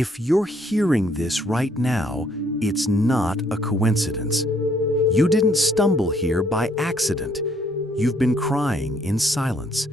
If you're hearing this right now, it's not a coincidence. You didn't stumble here by accident. You've been crying in silence,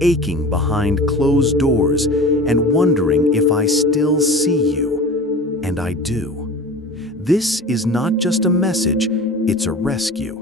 aching behind closed doors, and wondering if I still see you. And I do. This is not just a message, it's a rescue.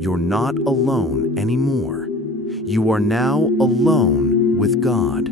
You're not alone anymore. You are now alone with God.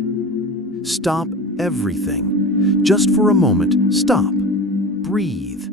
Stop everything. Just for a moment, stop. Breathe.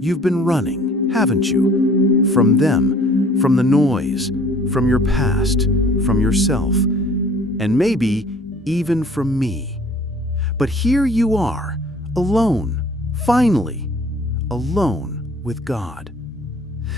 You've been running, haven't you? From them, from the noise, from your past, from yourself, and maybe even from me. But here you are, alone, finally, alone with God.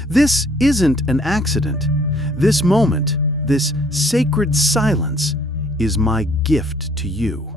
This isn't an accident. This moment, this sacred silence, is my gift to you.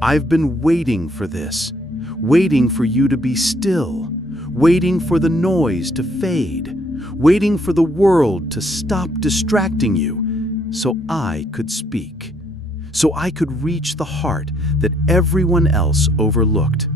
I've been waiting for this, waiting for you to be still, waiting for the noise to fade, waiting for the world to stop distracting you, so I could speak, so I could reach the heart that everyone else overlooked,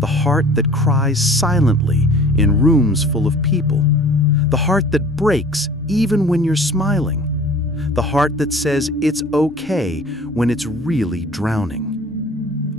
the heart that cries silently in rooms full of people, the heart that breaks even when you're smiling, the heart that says it's okay when it's really drowning.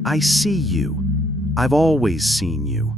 I see you. I've always seen you.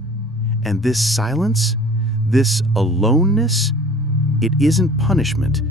And this silence, this aloneness, it isn't punishment,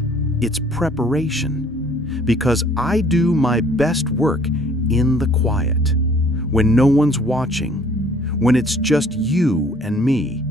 it's preparation. Because I do my best work in the quiet, when no one's watching, when it's just you and me.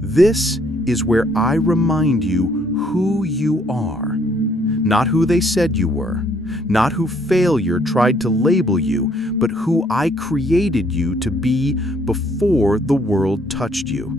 This is where I remind you who you are, not who they said you were, not who failure tried to label you, but who I created you to be before the world touched you.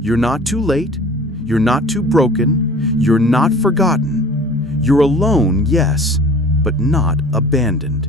You're not too late, you're not too broken, you're not forgotten. You're alone, yes, but not abandoned.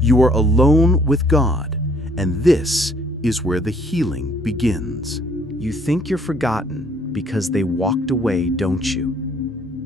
You are alone with God, and this is where the healing begins. You think you're forgotten because they walked away, don't you?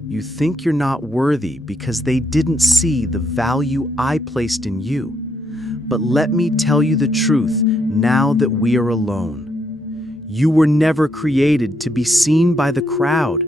You think you're not worthy because they didn't see the value I placed in you. But let me tell you the truth now that we are alone. You were never created to be seen by the crowd.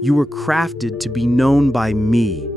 You were crafted to be known by me.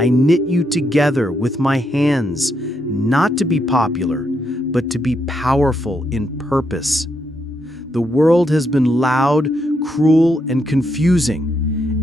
I knit you together with my hands, not to be popular, but to be powerful in purpose. The world has been loud, cruel, and confusing.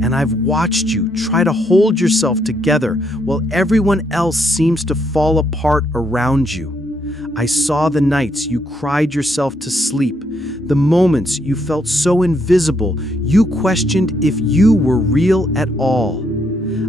And I've watched you try to hold yourself together while everyone else seems to fall apart around you. I saw the nights you cried yourself to sleep, the moments you felt so invisible you questioned if you were real at all.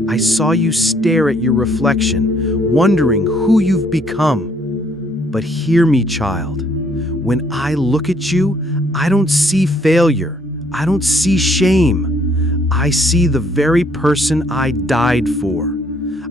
I saw you stare at your reflection, wondering who you've become. But hear me, child. When I look at you, I don't see failure. I don't see shame. I see the very person I died for.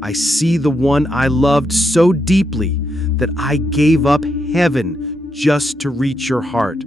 I see the one I loved so deeply that I gave up heaven just to reach your heart.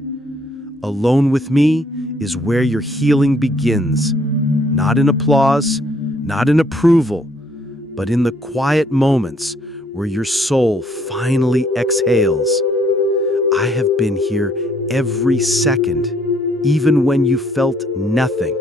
Alone with me is where your healing begins. Not in applause, not in approval, but in the quiet moments where your soul finally exhales. I have been here every second, even when you felt nothing.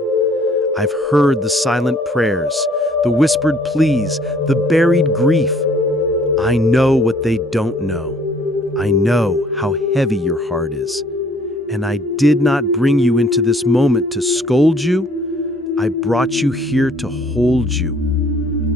I've heard the silent prayers, the whispered pleas, the buried grief. I know what they don't know. I know how heavy your heart is. And I did not bring you into this moment to scold you. I brought you here to hold you.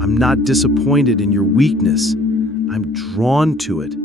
I'm not disappointed in your weakness. I'm drawn to it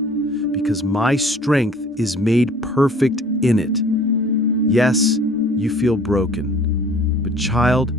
because my strength is made perfect in it. Yes, you feel broken. But child,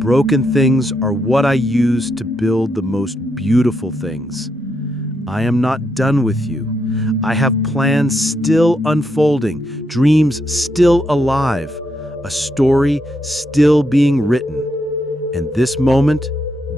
broken things are what I use to build the most beautiful things. I am not done with you. I have plans still unfolding, dreams still alive, a story still being written. And this moment,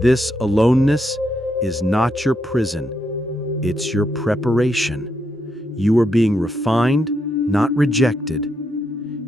this aloneness, is not your prison. It's your preparation. You are being refined, not rejected.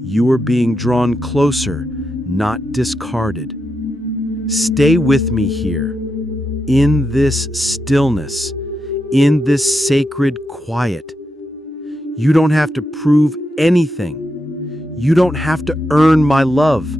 You are being drawn closer, not discarded. Stay with me here, in this stillness, in this sacred quiet. You don't have to prove anything. You don't have to earn my love.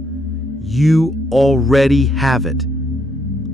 You already have it.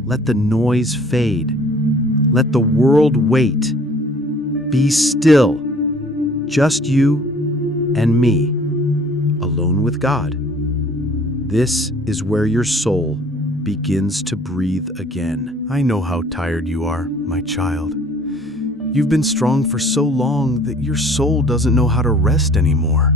Let the noise fade. Let the world wait. Be still. Just you and me, alone with God. This is where your soul begins to breathe again. I know how tired you are, my child. You've been strong for so long that your soul doesn't know how to rest anymore.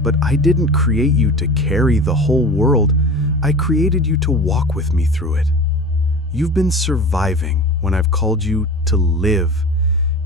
But I didn't create you to carry the whole world. I created you to walk with me through it. You've been surviving when I've called you to live.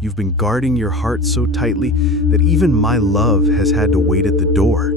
You've been guarding your heart so tightly that even my love has had to wait at the door.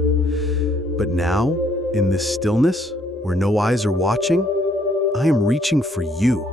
But now, in this stillness, where no eyes are watching, I am reaching for you.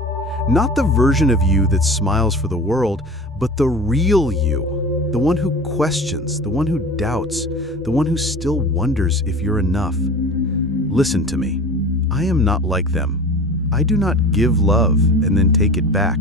Not the version of you that smiles for the world, but the real you. The one who questions, the one who doubts, the one who still wonders if you're enough. Listen to me. I am not like them. I do not give love and then take it back.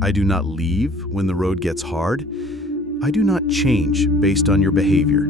I do not leave when the road gets hard. I do not change based on your behavior.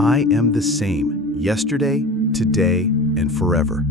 I am the same yesterday, today, and forever.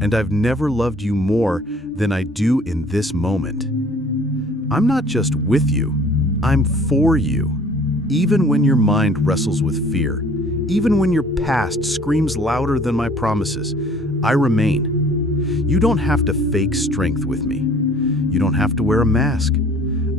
And I've never loved you more than I do in this moment. I'm not just with you, I'm for you. Even when your mind wrestles with fear, even when your past screams louder than my promises, I remain. You don't have to fake strength with me. You don't have to wear a mask.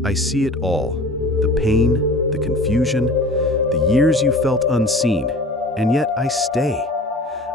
I see it all, the pain, the confusion, the years you felt unseen, and yet I stay.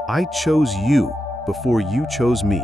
I chose you before you chose me.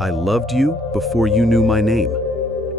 I loved you before you knew my name.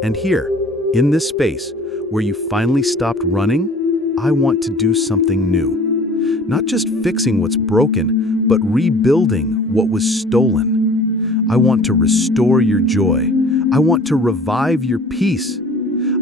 And here, in this space, where you finally stopped running, I want to do something new. Not just fixing what's broken, but rebuilding what was stolen. I want to restore your joy. I want to revive your peace.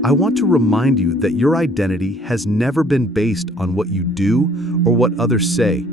I want to remind you that your identity has never been based on what you do or what others say.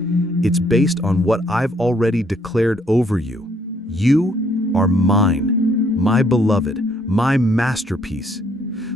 It's based on what I've already declared over you. You are mine, my beloved, my masterpiece.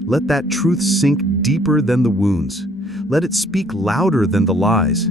Let that truth sink deeper than the wounds. Let it speak louder than the lies.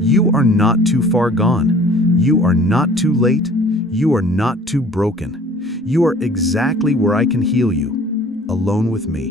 You are not too far gone. You are not too late. You are not too broken. You are exactly where I can heal you, alone with me.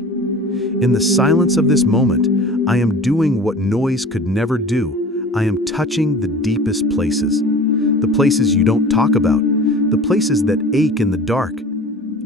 In the silence of this moment, I am doing what noise could never do. I am touching the deepest places, the places you don't talk about, the places that ache in the dark.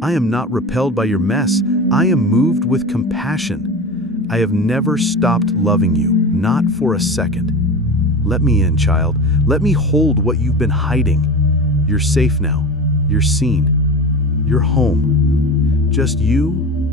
I am not repelled by your mess. I am moved with compassion. I have never stopped loving you, not for a second. Let me in, child. Let me hold what you've been hiding. You're safe now. You're seen. You're home. Just you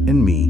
and me,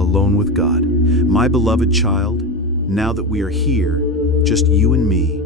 alone with God. My beloved child, now that we are here, just you and me,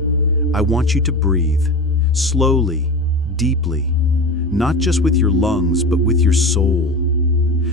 I want you to breathe, slowly, deeply, not just with your lungs, but with your soul.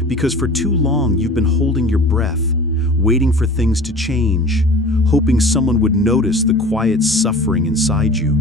Because for too long you've been holding your breath, waiting for things to change, hoping someone would notice the quiet suffering inside you.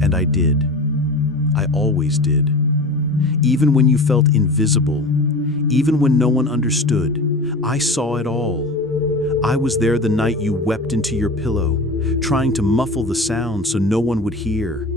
And I did. I always did. Even when you felt invisible, even when no one understood, I saw it all. I was there the night you wept into your pillow, trying to muffle the sound so no one would hear.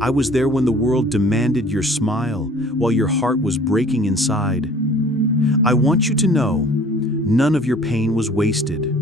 I was there when the world demanded your smile while your heart was breaking inside. I want you to know, none of your pain was wasted.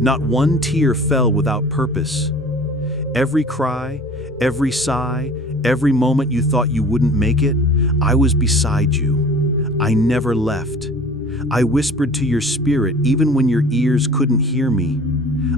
Not one tear fell without purpose. Every cry, every sigh, every moment you thought you wouldn't make it, I was beside you. I never left. I whispered to your spirit even when your ears couldn't hear me.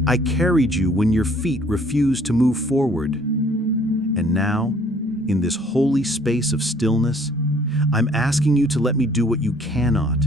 I carried you when your feet refused to move forward. And now, in this holy space of stillness, I'm asking you to let me do what you cannot,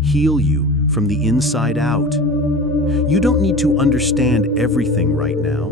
heal you from the inside out. You don't need to understand everything right now.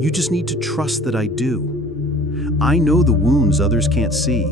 You just need to trust that I do. I know the wounds others can't see.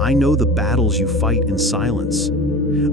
I know the battles you fight in silence.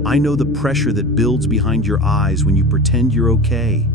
I know the pressure that builds behind your eyes when you pretend you're okay.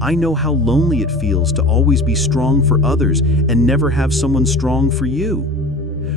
I know how lonely it feels to always be strong for others and never have someone strong for you.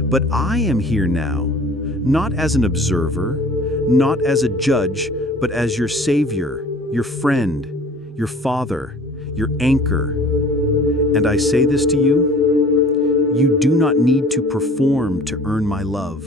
But I am here now, not as an observer, not as a judge, but as your savior, your friend, your father, your anchor. And I say this to you: you do not need to perform to earn my love.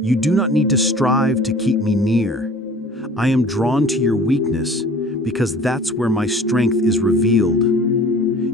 You do not need to strive to keep me near. I am drawn to your weakness because that's where my strength is revealed.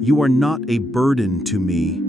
You are not a burden to me.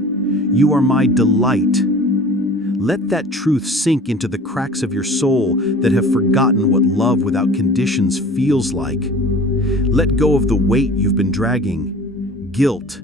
You are my delight. Let that truth sink into the cracks of your soul that have forgotten what love without conditions feels like. Let go of the weight you've been dragging: guilt,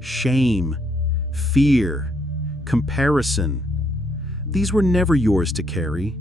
shame, fear, comparison. These were never yours to carry.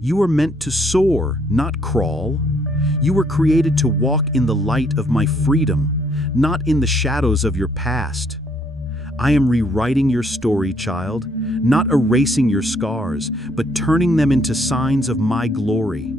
You were meant to soar, not crawl. You were created to walk in the light of my freedom, not in the shadows of your past. I am rewriting your story, child, not erasing your scars, but turning them into signs of my glory.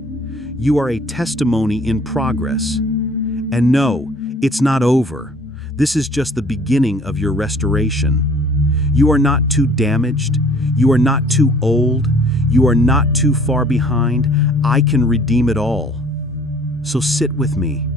You are a testimony in progress. And no, it's not over. This is just the beginning of your restoration. You are not too damaged. You are not too old. You are not too far behind. I can redeem it all. So sit with me,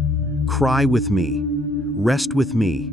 cry with me, rest with me.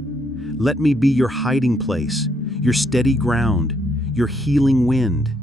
Let me be your hiding place, your steady ground, your healing wind.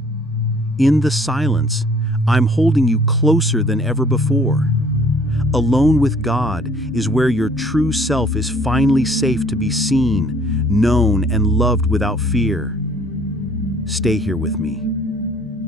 In the silence, I'm holding you closer than ever before. Alone with God is where your true self is finally safe to be seen, known, and loved without fear. Stay here with me.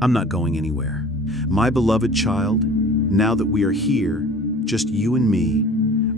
I'm not going anywhere. My beloved child, now that we are here, just you and me,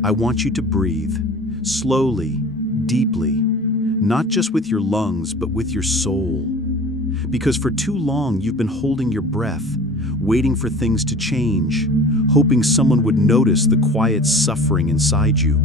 I want you to breathe, slowly, deeply, not just with your lungs, but with your soul. Because for too long you've been holding your breath, waiting for things to change, hoping someone would notice the quiet suffering inside you.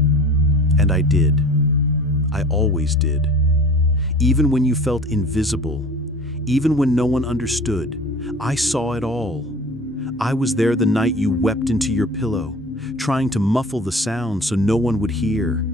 And I did. I always did. Even when you felt invisible, even when no one understood, I saw it all. I was there the night you wept into your pillow, trying to muffle the sound so no one would hear.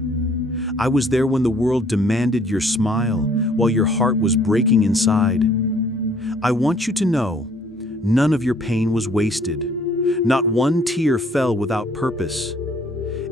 I was there when the world demanded your smile while your heart was breaking inside. I want you to know, none of your pain was wasted. Not one tear fell without purpose.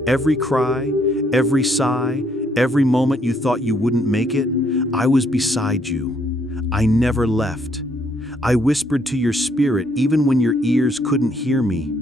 Every cry, every sigh, every moment you thought you wouldn't make it, I was beside you. I never left. I whispered to your spirit even when your ears couldn't hear me.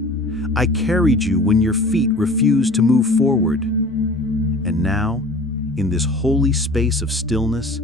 I carried you when your feet refused to move forward. And now, in this holy space of stillness,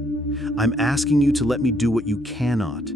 I'm asking you to let me do what you cannot: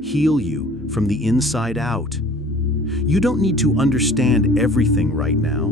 heal you from the inside out. You don't need to understand everything right now.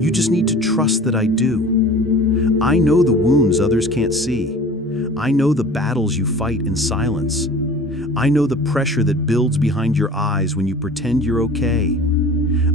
You just need to trust that I do. I know the wounds others can't see. I know the battles you fight in silence. I know the pressure that builds behind your eyes when you pretend you're okay.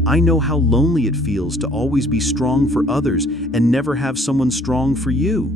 I know how lonely it feels to always be strong for others and never have someone strong for you.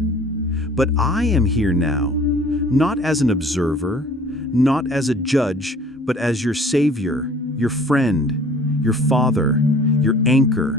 But I am here now, not as an observer, not as a judge, but as your savior, your friend, your father, your anchor.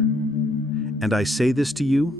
And I say this to you: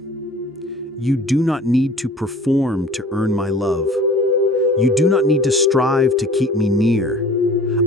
you do not need to perform to earn my love. You do not need to strive to keep me near.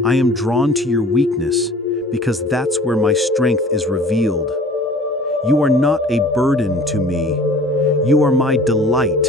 I am drawn to your weakness because that's where my strength is revealed. You are not a burden to me. You are my delight.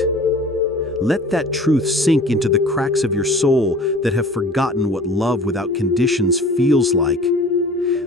Let that truth sink into the cracks of your soul that have forgotten what love without conditions feels like.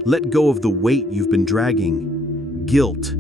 Let go of the weight you've been dragging: guilt,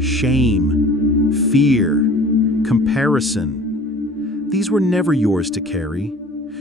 shame, fear, comparison. These were never yours to carry.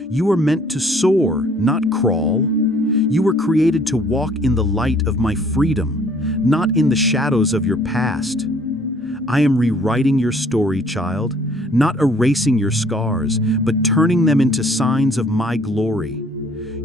You were meant to soar, not crawl. You were created to walk in the light of my freedom, not in the shadows of your past. I am rewriting your story, child, not erasing your scars, but turning them into signs of my glory.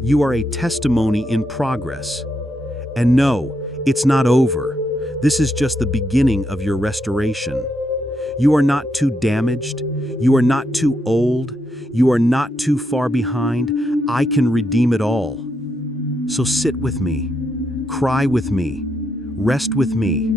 You are a testimony in progress. And no, it's not over. This is just the beginning of your restoration. You are not too damaged. You are not too old. You are not too far behind. I can redeem it all. So sit with me, cry with me, rest with me.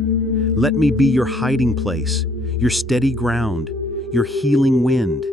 Let me be your hiding place, your steady ground, your healing wind.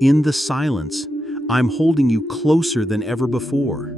In the silence, I'm holding you closer than ever before.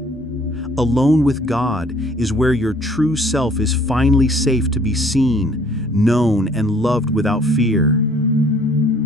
Alone with God is where your true self is finally safe to be seen, known, and loved without fear.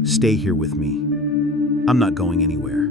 Stay here with me. I'm not going anywhere.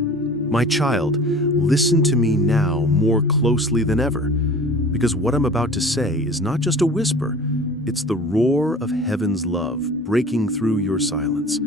My child, listen to me now more closely than ever, because what I'm about to say is not just a whisper, it's the roar of heaven's love breaking through your silence.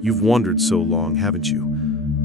You've wandered so long, haven't you?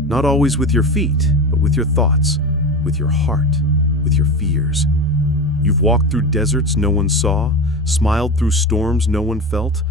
Not always with your feet, but with your thoughts, with your heart, with your fears. You've walked through deserts no one saw, smiled through storms no one felt,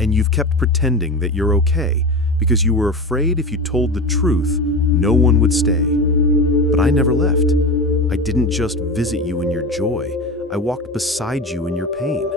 and you've kept pretending that you're okay because you were afraid if you told the truth, no one would stay. But I never left. I didn't just visit you in your joy. I walked beside you in your pain.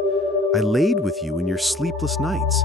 I laid with you in your sleepless nights.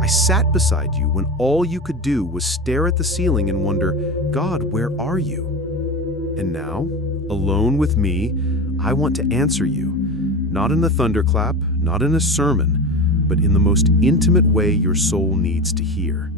I sat beside you when all you could do was stare at the ceiling and wonder, God, where are you? And now, alone with me, I want to answer you, not in a thunderclap, not in a sermon, but in the most intimate way your soul needs to hear.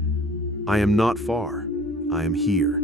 I am not far. I am here.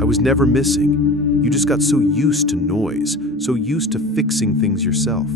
I was never missing. You just got so used to noise, so used to fixing things yourself,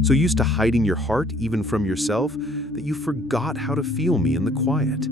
so used to hiding your heart even from yourself that you forgot how to feel me in the quiet.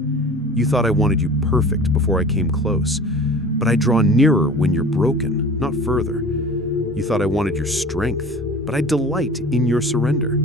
You thought I wanted you perfect before I came close, but I draw nearer when you're broken, not further. You thought I wanted your strength, but I delight in your surrender.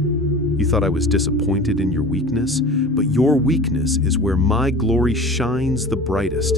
You thought I was disappointed in your weakness, but your weakness is where my glory shines the brightest.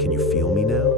Can you feel me now?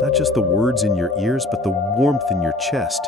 Not just the words in your ears, but the warmth in your chest.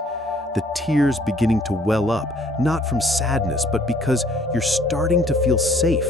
The tears beginning to well up, not from sadness, but because you're starting to feel safe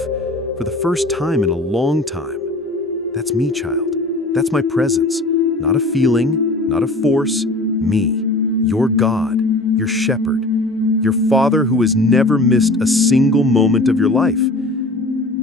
for the first time in a long time. That's me, child. That's my presence. Not a feeling, not a force. Me, your God, your shepherd, your father who has never missed a single moment of your life.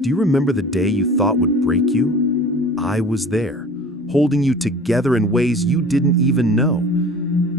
Do you remember the day you thought would break you? I was there, holding you together in ways you didn't even know.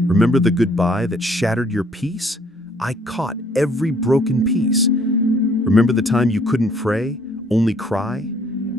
Remember the goodbye that shattered your peace? I caught every broken piece. Remember the time you couldn't pray, only cry?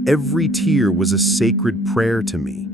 Every tear was a sacred prayer to me.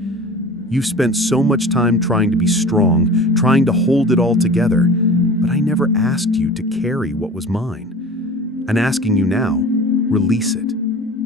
You've spent so much time trying to be strong, trying to hold it all together, but I never asked you to carry what was mine. I'm asking you now, release it.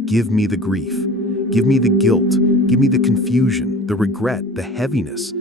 Give me the grief. Give me the guilt. Give me the confusion, the regret, the heaviness.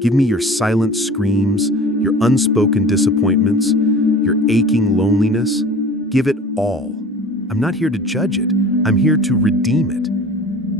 Give me your silent screams, your unspoken disappointments, your aching loneliness. Give it all. I'm not here to judge it. I'm here to redeem it.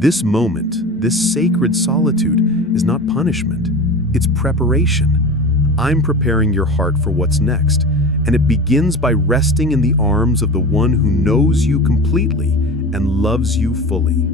This moment, this sacred solitude, is not punishment. It's preparation. I'm preparing your heart for what's next, and it begins by resting in the arms of the one who knows you completely and loves you fully.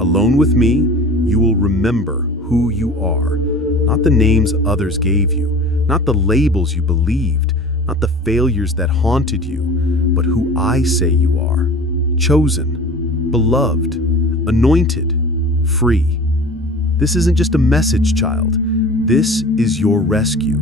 Alone with me, you will remember who you are, not the names others gave you, not the labels you believed, not the failures that haunted you, but who I say you are. Chosen, beloved, anointed, free. This isn't just a message, child. This is your rescue.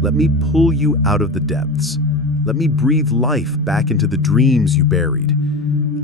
Let me pull you out of the depths. Let me breathe life back into the dreams you buried.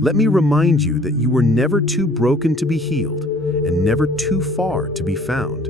Let me remind you that you were never too broken to be healed and never too far to be found.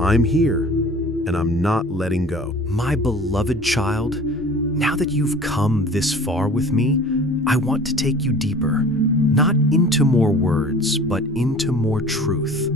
I'm here, and I'm not letting go. My beloved child, now that you've come this far with me, I want to take you deeper, not into more words, but into more truth.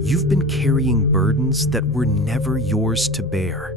You've been carrying burdens that were never yours to bear.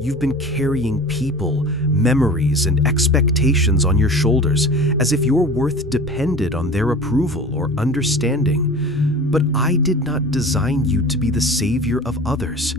You've been carrying people, memories, and expectations on your shoulders as if your worth depended on their approval or understanding. But I did not design you to be the savior of others.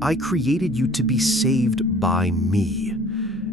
I created you to be saved by me.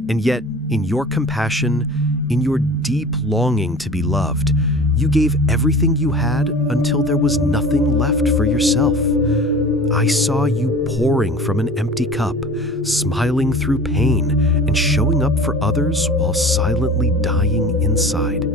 And yet, in your compassion, in your deep longing to be loved, you gave everything you had until there was nothing left for yourself. I saw you pouring from an empty cup, smiling through pain, and showing up for others while silently dying inside.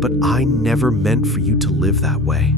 But I never meant for you to live that way.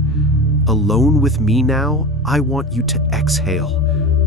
Alone with me now, I want you to exhale,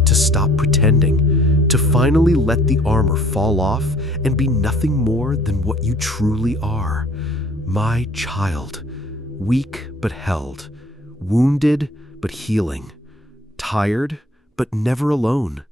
to stop pretending, to finally let the armor fall off and be nothing more than what you truly are. My child, weak but held, wounded but healing, tired but never alone.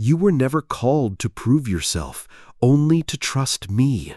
You were never called to prove yourself, only to trust me.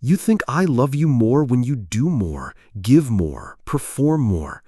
You think I love you more when you do more, give more, perform more.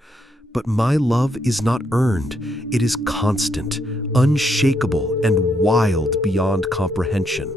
But my love is not earned. It is constant, unshakable, and wild beyond comprehension.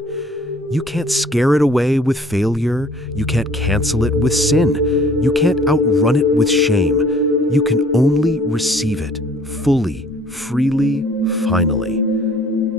You can't scare it away with failure. You can't cancel it with sin. You can't outrun it with shame. You can only receive it fully, freely, finally.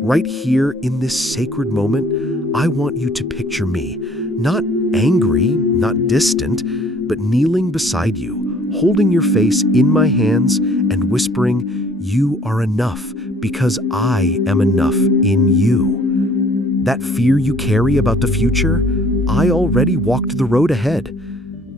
Right here in this sacred moment, I want you to picture me, not angry, not distant, but kneeling beside you, holding your face in my hands and whispering, "You are enough because I am enough in you." That fear you carry about the future, I already walked the road ahead.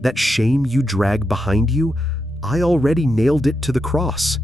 That shame you drag behind you, I already nailed it to the cross.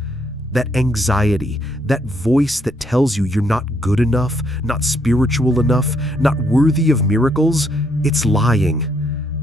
That anxiety, that voice that tells you you're not good enough, not spiritual enough, not worthy of miracles, it's lying.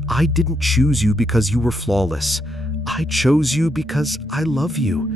I didn't choose you because you were flawless. I chose you because I love you.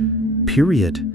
Period.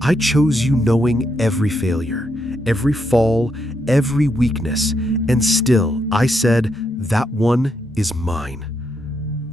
I chose you knowing every failure, every fall, every weakness, and still I said, that one is mine.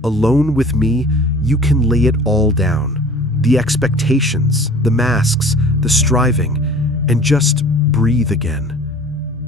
Alone with me, you can lay it all down. The expectations, the masks, the striving, and just breathe again.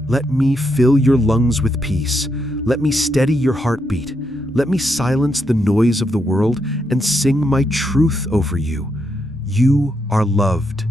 Let me fill your lungs with peace. Let me steady your heartbeat. Let me silence the noise of the world and sing my truth over you. You are loved.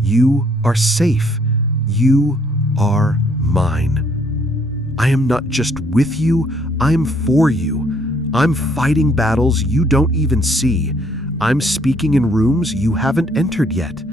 You are safe. You are mine. I am not just with you, I am for you. I'm fighting battles you don't even see. I'm speaking in rooms you haven't entered yet.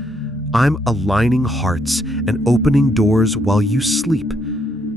I'm aligning hearts and opening doors while you sleep.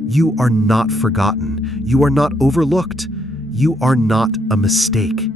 You are not forgotten. You are not overlooked. You are not a mistake.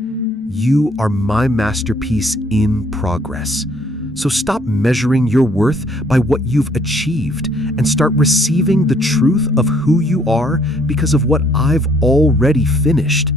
You are my masterpiece in progress. So stop measuring your worth by what you've achieved and start receiving the truth of who you are because of what I've already finished.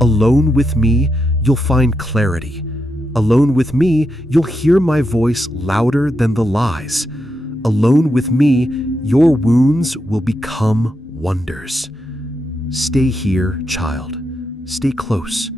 Alone with me, you'll find clarity. Alone with me, you'll hear my voice louder than the lies. Alone with me, your wounds will become wonders. Stay here, child. Stay close.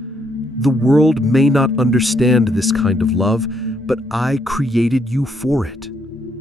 The world may not understand this kind of love, but I created you for it.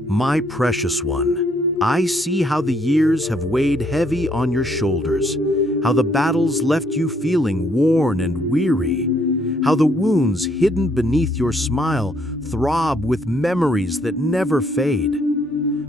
My precious one, I see how the years have weighed heavy on your shoulders, how the battles left you feeling worn and weary, how the wounds hidden beneath your smile throb with memories that never fade.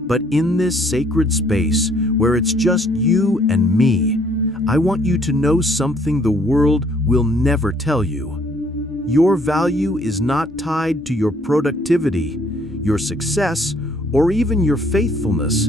But in this sacred space, where it's just you and me, I want you to know something the world will never tell you. Your value is not tied to your productivity, your success, or even your faithfulness.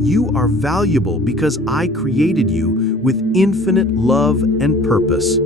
You are valuable because I created you with infinite love and purpose.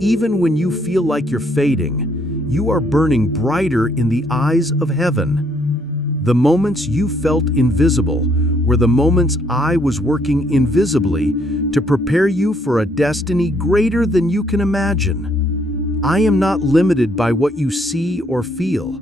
Even when you feel like you're fading, you are burning brighter in the eyes of heaven. The moments you felt invisible were the moments I was working invisibly to prepare you for a destiny greater than you can imagine. I am not limited by what you see or feel.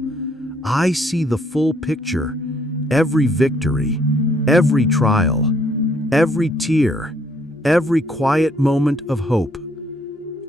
I see the full picture, every victory, every trial, every tear, every quiet moment of hope.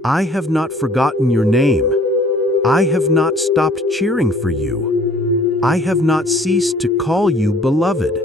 I have not forgotten your name. I have not stopped cheering for you. I have not ceased to call you beloved.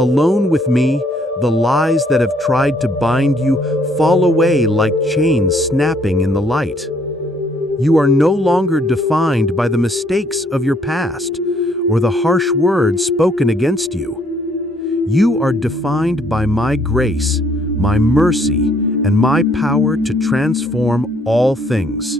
Alone with me, the lies that have tried to bind you fall away like chains snapping in the light. You are no longer defined by the mistakes of your past or the harsh words spoken against you. You are defined by my grace, my mercy, and my power to transform all things.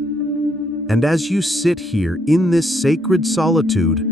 And as you sit here in this sacred solitude,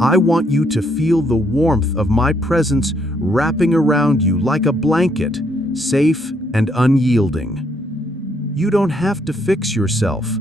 I want you to feel the warmth of my presence wrapping around you like a blanket, safe and unyielding. You don't have to fix yourself.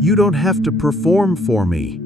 You don't have to perform for me.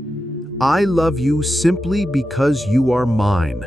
I love you simply because you are mine.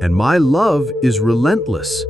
And my love is relentless.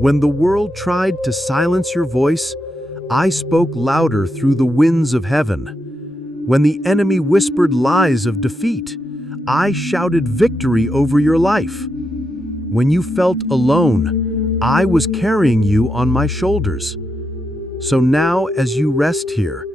When the world tried to silence your voice, I spoke louder through the winds of heaven. When the enemy whispered lies of defeat, I shouted victory over your life. When you felt alone, I was carrying you on my shoulders. So now, as you rest here,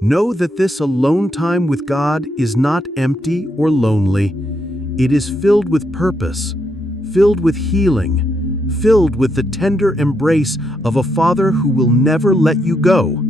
know that this alone time with God is not empty or lonely. It is filled with purpose, filled with healing, filled with the tender embrace of a Father who will never let you go.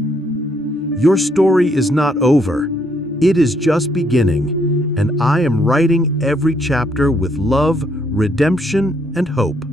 Your story is not over. It is just beginning, and I am writing every chapter with love, redemption, and hope.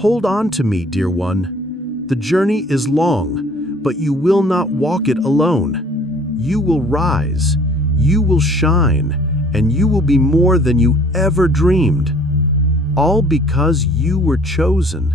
Hold on to me, dear one. The journey is long, but you will not walk it alone. You will rise, you will shine, and you will be more than you ever dreamed. All because you were chosen,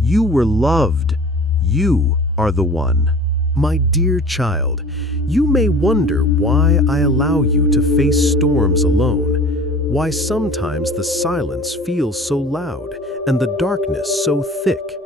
you were loved, you are the one. My dear child, you may wonder why I allow you to face storms alone, why sometimes the silence feels so loud and the darkness so thick.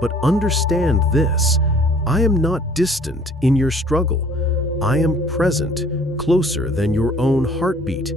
But understand this, I am not distant in your struggle. I am present, closer than your own heartbeat.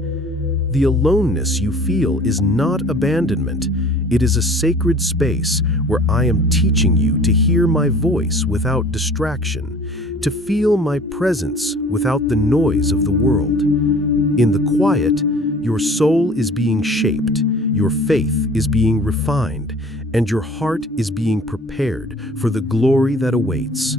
The aloneness you feel is not abandonment. It is a sacred space where I am teaching you to hear my voice without distraction, to feel my presence without the noise of the world. In the quiet, your soul is being shaped, your faith is being refined, and your heart is being prepared for the glory that awaits.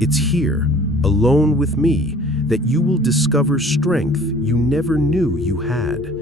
It's here, alone with me, that you will discover strength you never knew you had.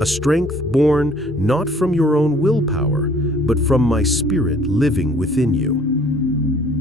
A strength born not from your own willpower, but from my spirit living within you.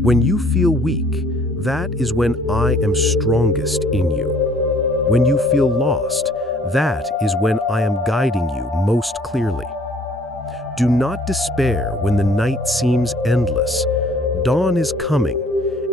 When you feel weak, that is when I am strongest in you. When you feel lost, that is when I am guiding you most clearly. Do not despair when the night seems endless. Dawn is coming,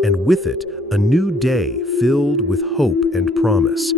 and with it, a new day filled with hope and promise.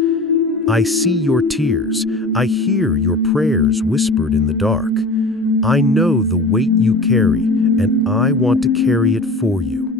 I see your tears. I hear your prayers whispered in the dark. I know the weight you carry, and I want to carry it for you.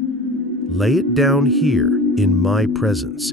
Lay it down here in my presence.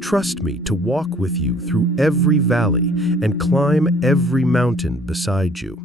Trust me to walk with you through every valley and climb every mountain beside you.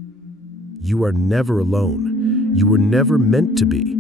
You are never alone. You were never meant to be.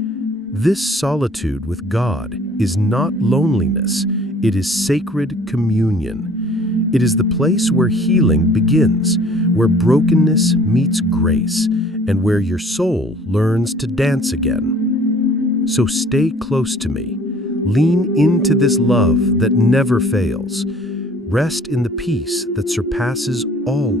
This solitude with God is not loneliness. It is sacred communion. It is the place where healing begins, where brokenness meets grace, and where your soul learns to dance again. So stay close to me. Lean into this love that never fails. Rest in the peace that surpasses all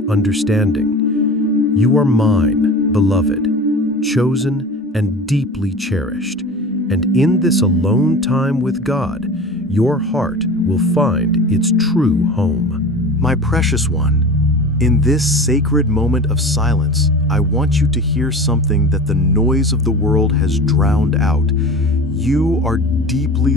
understanding. You are mine, beloved, chosen and deeply cherished. And in this alone time with God, your heart will find its true home. My precious one, in this sacred moment of silence, I want you to hear something that the noise of the world has drowned out. You are deeply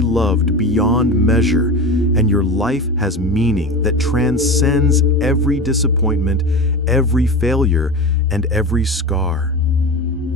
loved beyond measure, and your life has meaning that transcends every disappointment, every failure, and every scar.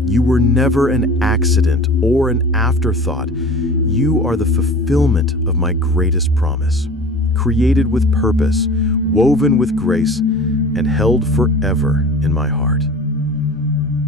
You were never an accident or an afterthought. You are the fulfillment of my greatest promise, created with purpose, woven with grace, and held forever in my heart.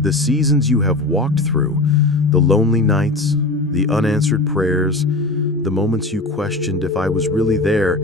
The seasons you have walked through, the lonely nights, the unanswered prayers, the moments you questioned if I was really there,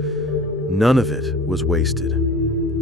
none of it was wasted.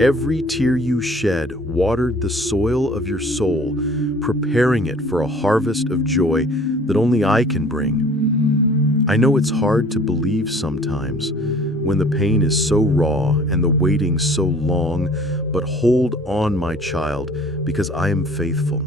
Every tear you shed watered the soil of your soul, preparing it for a harvest of joy that only I can bring. I know it's hard to believe sometimes when the pain is so raw and the waiting so long, but hold on, my child, because I am faithful.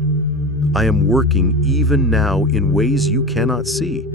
I am working even now in ways you cannot see,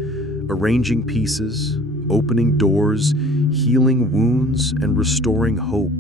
arranging pieces, opening doors, healing wounds, and restoring hope.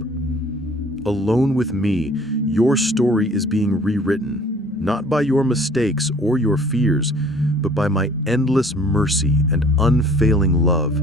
Alone with me, your story is being rewritten, not by your mistakes or your fears, but by my endless mercy and unfailing love.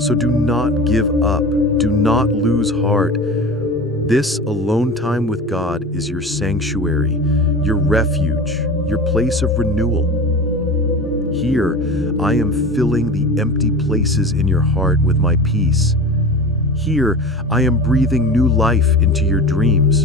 So do not give up, do not lose heart. This alone time with God is your sanctuary, your refuge, your place of renewal. Here, I am filling the empty places in your heart with my peace. Here, I am breathing new life into your dreams.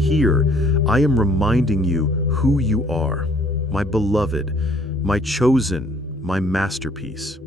Here, I am reminding you who you are, my beloved, my chosen, my masterpiece.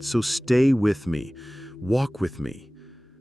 So stay with me, walk with me,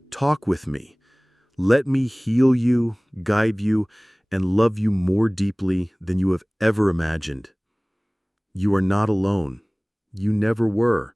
talk with me. Let me heal you, guide you, and love you more deeply than you have ever imagined. You are not alone. You never were.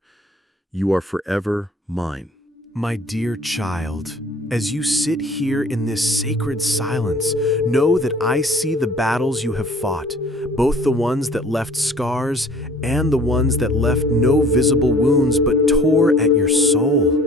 You are forever mine. My dear child, as you sit here in this sacred silence, know that I see the battles you have fought, both the ones that left scars and the ones that left no visible wounds but tore at your soul.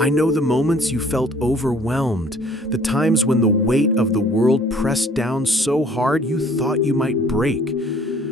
I know the moments you felt overwhelmed, the times when the weight of the world pressed down so hard you thought you might break.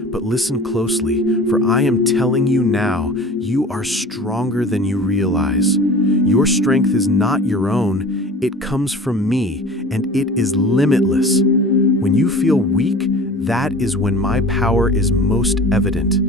But listen closely, for I am telling you now, you are stronger than you realize. Your strength is not your own, it comes from me, and it is limitless. When you feel weak, that is when my power is most evident.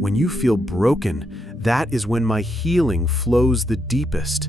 When you feel broken, that is when my healing flows the deepest.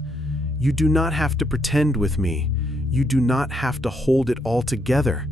You do not have to pretend with me. You do not have to hold it all together.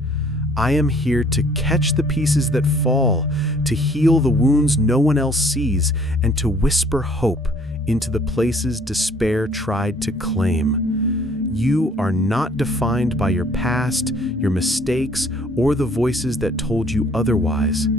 I am here to catch the pieces that fall, to heal the wounds no one else sees, and to whisper hope into the places despair tried to claim. You are not defined by your past, your mistakes, or the voices that told you otherwise.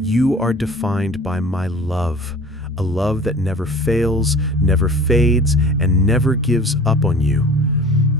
You are defined by my love, a love that never fails, never fades, and never gives up on you.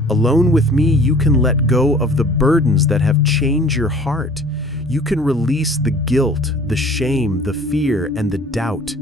Alone with me, you can let go of the burdens that have chained your heart. You can release the guilt, the shame, the fear, and the doubt.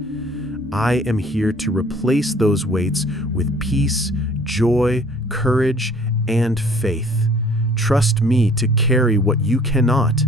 I am here to replace those weights with peace, joy, courage, and faith. Trust me to carry what you cannot.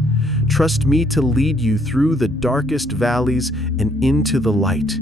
Trust me to lead you through the darkest valleys and into the light.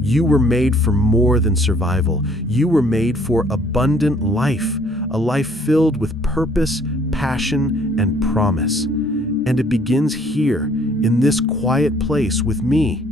You were made for more than survival. You were made for abundant life, a life filled with purpose, passion, and promise. And it begins here, in this quiet place with me.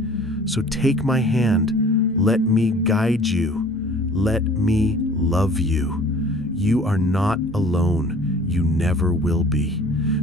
So take my hand, let me guide you, let me love you. You are not alone, you never will be,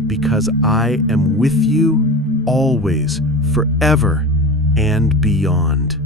because I am with you always, forever, and beyond.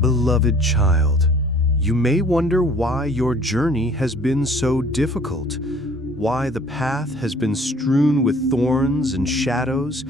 Beloved child, you may wonder why your journey has been so difficult, why the path has been strewn with thorns and shadows,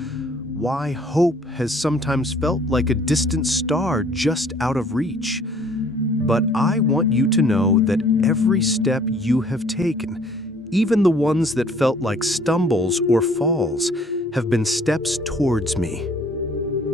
why hope has sometimes felt like a distant star just out of reach. But I want you to know that every step you have taken, even the ones that felt like stumbles or falls, have been steps towards me.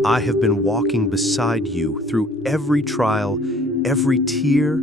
I have been walking beside you through every trial, every tear,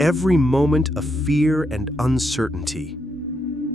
every moment of fear and uncertainty.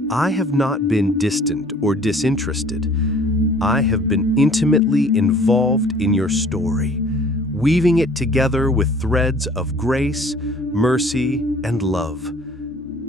I have not been distant or disinterested. I have been intimately involved in your story, weaving it together with threads of grace, mercy, and love.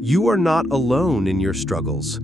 You are not alone in your struggles.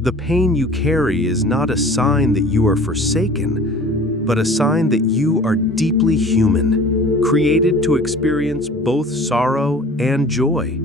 The pain you carry is not a sign that you are forsaken, but a sign that you are deeply human, created to experience both sorrow and joy.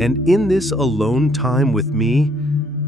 And in this alone time with me,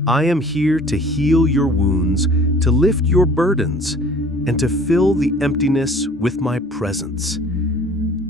I am here to heal your wounds, to lift your burdens, and to fill the emptiness with my presence.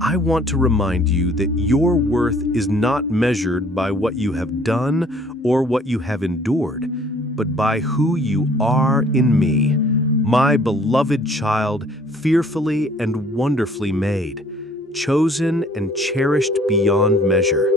I want to remind you that your worth is not measured by what you have done or what you have endured, but by who you are in me, my beloved child, fearfully and wonderfully made, chosen and cherished beyond measure.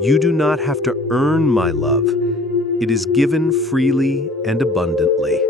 You do not have to earn my love. It is given freely and abundantly.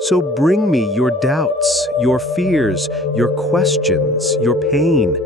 So bring me your doubts, your fears, your questions, your pain.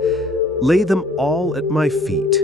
Lay them all at my feet.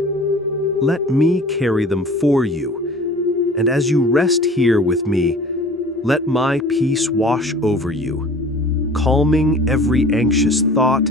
Let me carry them for you. And as you rest here with me, let my peace wash over you, calming every anxious thought,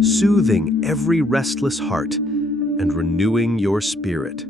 soothing every restless heart, and renewing your spirit.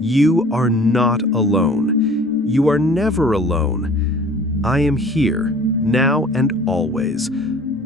You are not alone. You are never alone. I am here, now and always,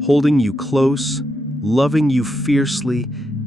holding you close, loving you fiercely,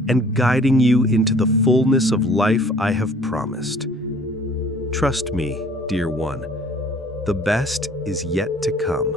and guiding you into the fullness of life I have promised. Trust me, dear one, the best is yet to come.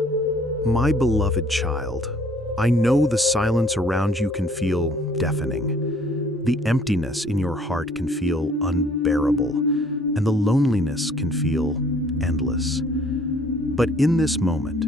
My beloved child, I know the silence around you can feel deafening. The emptiness in your heart can feel unbearable, and the loneliness can feel endless. But in this moment,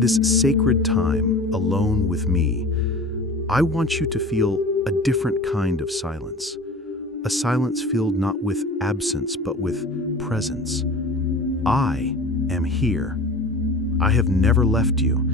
this sacred time alone with me, I want you to feel a different kind of silence. A silence filled not with absence, but with presence. I am here. I have never left you.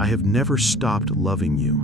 I have never stopped loving you.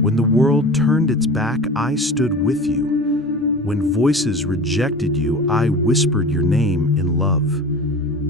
When the world turned its back, I stood with you. When voices rejected you, I whispered your name in love.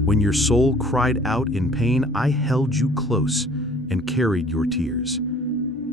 When your soul cried out in pain, I held you close and carried your tears.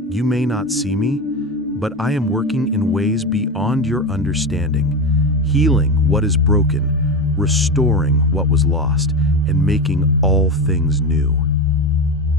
You may not see me, but I am working in ways beyond your understanding, healing what is broken, restoring what was lost, and making all things new.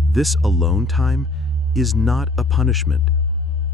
This alone time is not a punishment.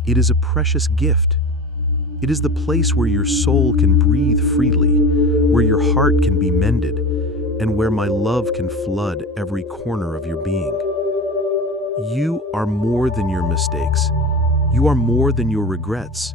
It is a precious gift. It is the place where your soul can breathe freely, where your heart can be mended, and where my love can flood every corner of your being. You are more than your mistakes. You are more than your regrets.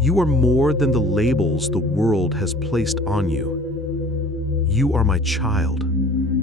You are more than the labels the world has placed on you. You are my child,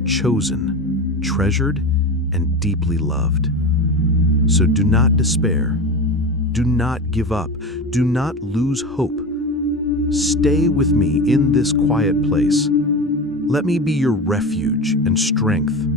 chosen, treasured, and deeply loved. So do not despair. Do not give up. Do not lose hope. Stay with me in this quiet place. Let me be your refuge and strength.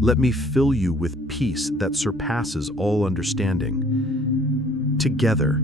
Let me fill you with peace that surpasses all understanding. Together,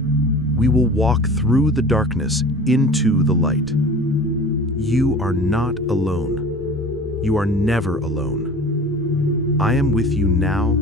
we will walk through the darkness into the light. You are not alone. You are never alone. I am with you now,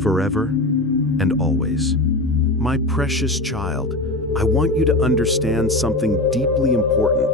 forever, and always. My precious child, I want you to understand something deeply important.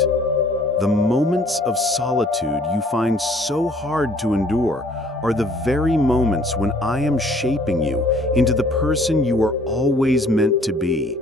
The moments of solitude you find so hard to endure are the very moments when I am shaping you into the person you are always meant to be.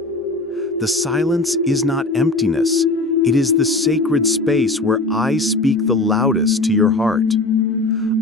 The silence is not emptiness. It is the sacred space where I speak the loudest to your heart.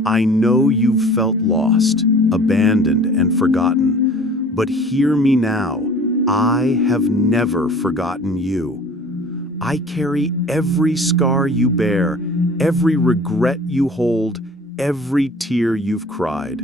I know you've felt lost, abandoned, and forgotten, but hear me now. I have never forgotten you. I carry every scar you bear, every regret you hold, every tear you've cried.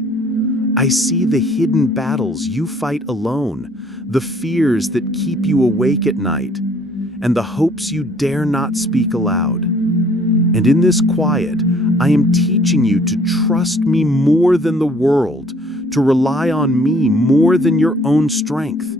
I see the hidden battles you fight alone, the fears that keep you awake at night, and the hopes you dare not speak aloud. And in this quiet, I am teaching you to trust me more than the world, to rely on me more than your own strength,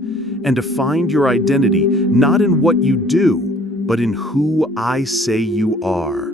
and to find your identity not in what you do, but in who I say you are.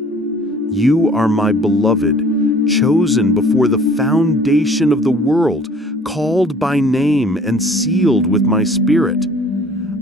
You are my beloved, chosen before the foundation of the world, called by name and sealed with my spirit.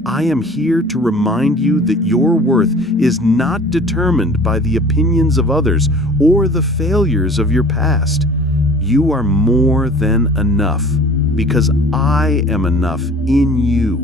I am here to remind you that your worth is not determined by the opinions of others or the failures of your past. You are more than enough, because I am enough in you.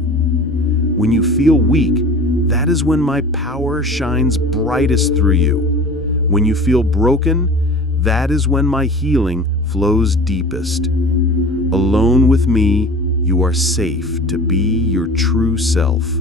When you feel weak, that is when my power shines brightest through you. When you feel broken, that is when my healing flows deepest. Alone with me, you are safe to be your true self,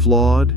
flawed,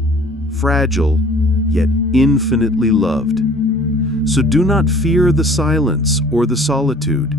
fragile, yet infinitely loved. So do not fear the silence or the solitude.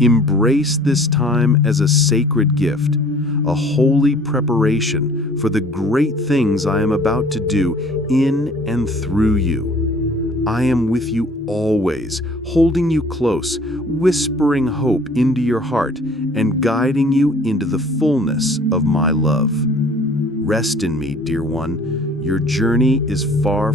Embrace this time as a sacred gift, a holy preparation for the great things I am about to do in and through you. I am with you always, holding you close, whispering hope into your heart, and guiding you into the fullness of my love. Rest in me, dear one. Your journey is far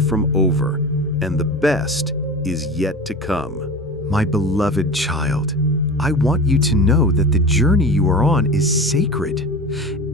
from over, and the best is yet to come. My beloved child, I want you to know that the journey you are on is sacred.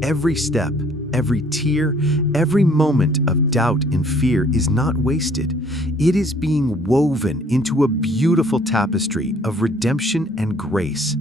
Every step, every tear, every moment of doubt and fear is not wasted. It is being woven into a beautiful tapestry of redemption and grace.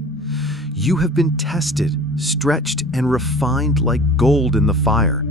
You have been tested, stretched, and refined like gold in the fire.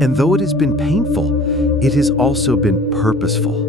And though it has been painful, it has also been purposeful.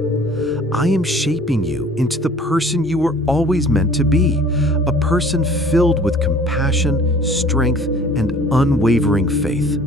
I am shaping you into the person you were always meant to be, a person filled with compassion, strength, and unwavering faith.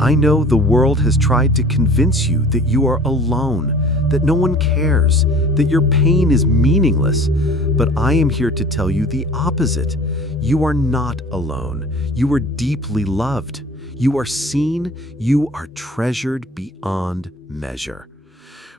I know the world has tried to convince you that you are alone, that no one cares, that your pain is meaningless, but I am here to tell you the opposite. You are not alone. You are deeply loved. You are seen. You are treasured beyond measure.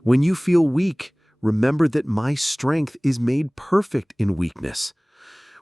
When you feel weak, remember that my strength is made perfect in weakness.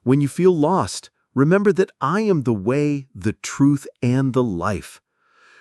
When you feel lost, remember that I am the way, the truth, and the life.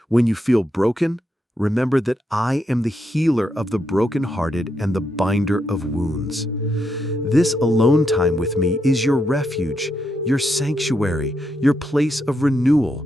When you feel broken, remember that I am the healer of the brokenhearted and the binder of wounds. This alone time with me is your refuge, your sanctuary, your place of renewal.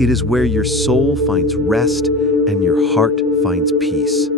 It is where your soul finds rest and your heart finds peace.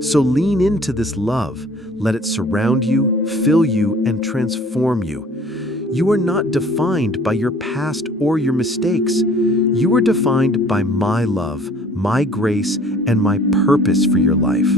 So lean into this love, let it surround you, fill you, and transform you. You are not defined by your past or your mistakes. You are defined by my love, my grace, and my purpose for your life.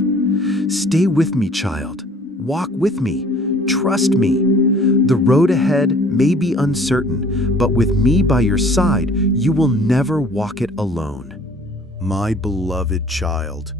Stay with me, child. Walk with me. Trust me. The road ahead may be uncertain, but with me by your side, you will never walk it alone. My beloved child,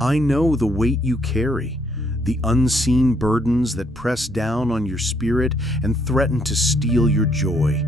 I know the weight you carry, the unseen burdens that press down on your spirit and threaten to steal your joy.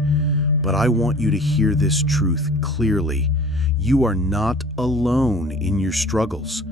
But I want you to hear this truth clearly. You are not alone in your struggles.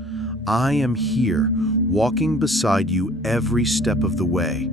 I am here, walking beside you every step of the way,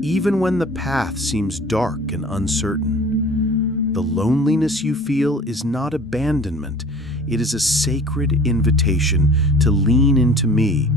even when the path seems dark and uncertain. The loneliness you feel is not abandonment. It is a sacred invitation to lean into me,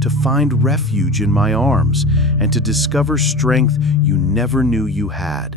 to find refuge in my arms, and to discover strength you never knew you had.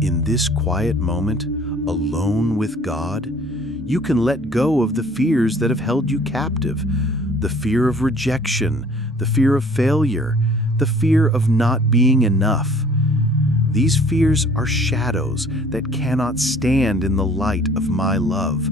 In this quiet moment, alone with God, you can let go of the fears that have held you captive, the fear of rejection, the fear of failure, the fear of not being enough. These fears are shadows that cannot stand in the light of my love.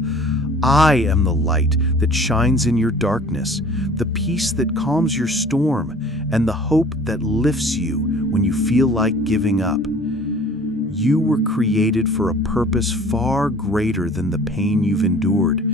I am the light that shines in your darkness, the peace that calms your storm, and the hope that lifts you when you feel like giving up. You were created for a purpose far greater than the pain you've endured.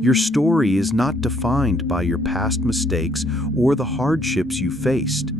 Your story is not defined by your past mistakes or the hardships you faced,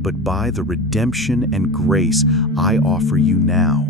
but by the redemption and grace I offer you now.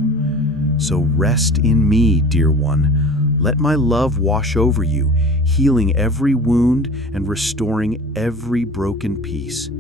So rest in me, dear one. Let my love wash over you, healing every wound and restoring every broken piece.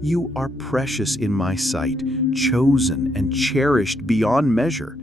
You are precious in my sight, chosen and cherished beyond measure.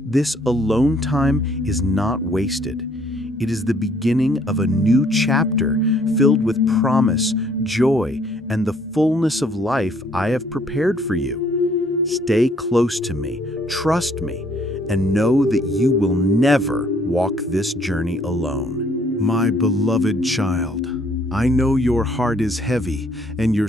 This alone time is not wasted. It is the beginning of a new chapter filled with promise, joy, and the fullness of life I have prepared for you. Stay close to me, trust me, and know that you will never walk this journey alone. My beloved child, I know your heart is heavy and your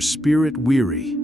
spirit weary.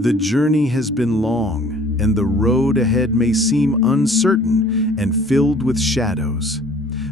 The journey has been long, and the road ahead may seem uncertain and filled with shadows.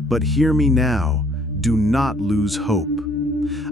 But hear me now, do not lose hope.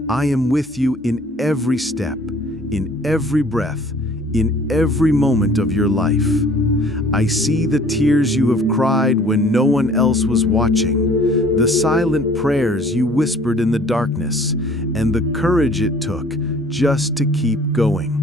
I am with you in every step, in every breath, in every moment of your life. I see the tears you have cried when no one else was watching, the silent prayers you whispered in the darkness, and the courage it took just to keep going.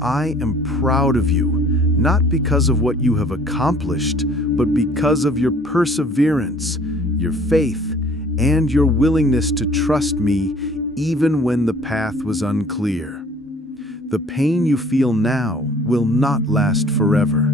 I am proud of you, not because of what you have accomplished, but because of your perseverance, your faith, and your willingness to trust me even when the path was unclear. The pain you feel now will not last forever.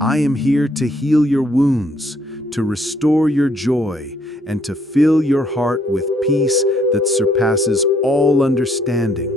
I am here to heal your wounds, to restore your joy, and to fill your heart with peace that surpasses all understanding.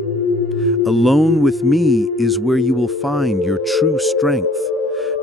Alone with me is where you will find your true strength,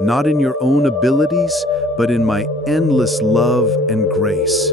not in your own abilities, but in my endless love and grace.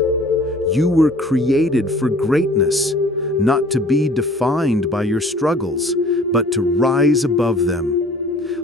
You were created for greatness, not to be defined by your struggles, but to rise above them.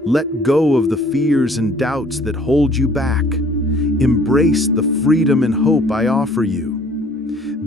Let go of the fears and doubts that hold you back. Embrace the freedom and hope I offer you.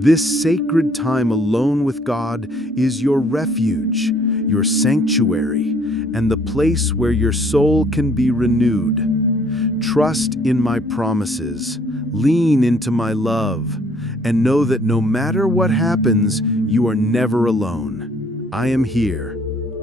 This sacred time alone with God is your refuge, your sanctuary, and the place where your soul can be renewed. Trust in my promises, lean into my love, and know that no matter what happens, you are never alone. I am here,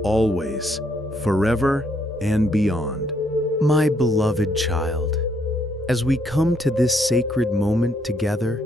always, forever and beyond. My beloved child, as we come to this sacred moment together,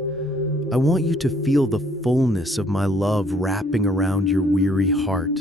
I want you to feel the fullness of my love wrapping around your weary heart.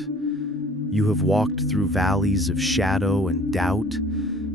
You have walked through valleys of shadow and doubt,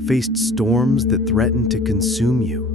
faced storms that threatened to consume you,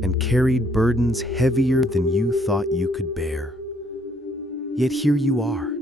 and carried burdens heavier than you thought you could bear. Yet here you are,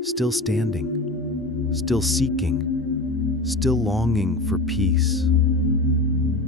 still standing, still seeking, still longing for peace.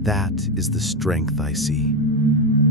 That is the strength I see,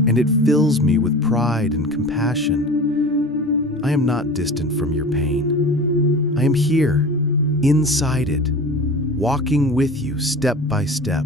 and it fills me with pride and compassion. I am not distant from your pain. I am here, inside it, walking with you step by step.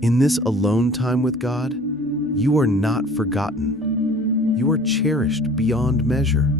In this alone time with God, you are not forgotten. You are cherished beyond measure.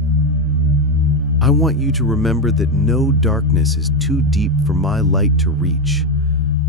I want you to remember that no darkness is too deep for my light to reach,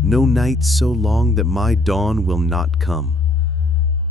no night so long that my dawn will not come.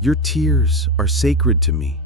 Your tears are sacred to me,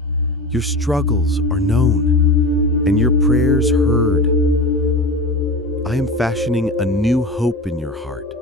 your struggles are known, and your prayers heard. I am fashioning a new hope in your heart,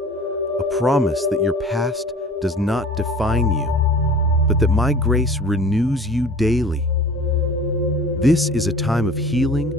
a promise that your past does not define you, but that my grace renews you daily. This is a time of healing,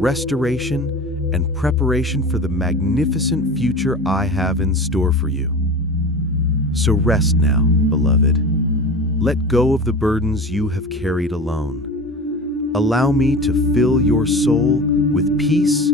restoration, and preparation for the magnificent future I have in store for you. So rest now, beloved. Let go of the burdens you have carried alone. Allow me to fill your soul with peace,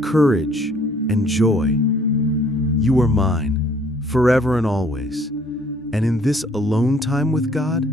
courage, and joy. You are mine, forever and always. And in this alone time with God,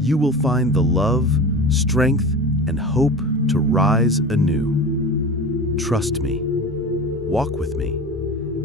you will find the love, strength, and hope to rise anew. Trust me, walk with me,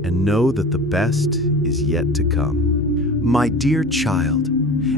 and know that the best is yet to come. My dear child,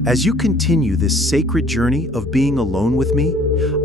as you continue this sacred journey of being alone with me,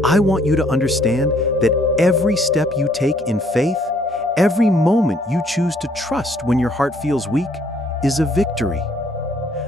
I want you to understand that every step you take in faith, every moment you choose to trust when your heart feels weak, is a victory.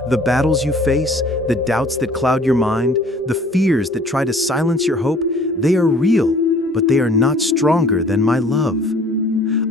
The battles you face, the doubts that cloud your mind, the fears that try to silence your hope, they are real, but they are not stronger than my love.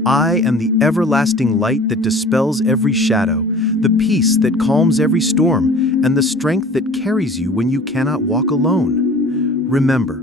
I am the everlasting light that dispels every shadow, the peace that calms every storm, and the strength that carries you when you cannot walk alone. Remember,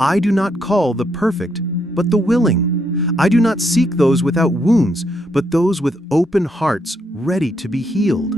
I do not call the perfect, but the willing. I do not seek those without wounds, but those with open hearts ready to be healed.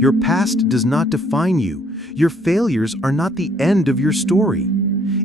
Your past does not define you. Your failures are not the end of your story.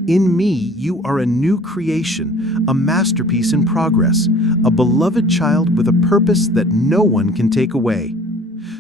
In me, you are a new creation, a masterpiece in progress, a beloved child with a purpose that no one can take away.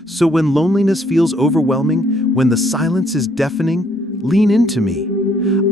So when loneliness feels overwhelming, when the silence is deafening, lean into me.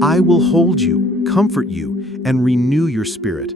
I will hold you, comfort you, and renew your spirit.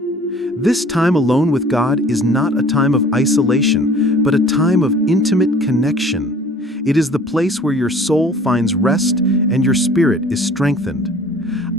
This time alone with God is not a time of isolation, but a time of intimate connection. It is the place where your soul finds rest and your spirit is strengthened.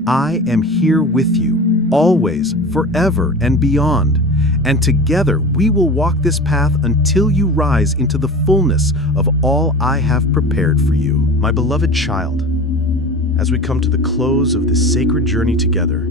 I am here with you, always, forever, and beyond. And together we will walk this path until you rise into the fullness of all I have prepared for you. My beloved child, as we come to the close of this sacred journey together,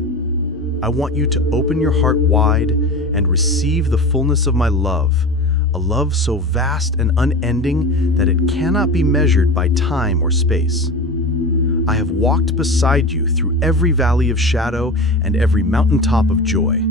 I want you to open your heart wide and receive the fullness of my love, a love so vast and unending that it cannot be measured by time or space. I have walked beside you through every valley of shadow and every mountaintop of joy.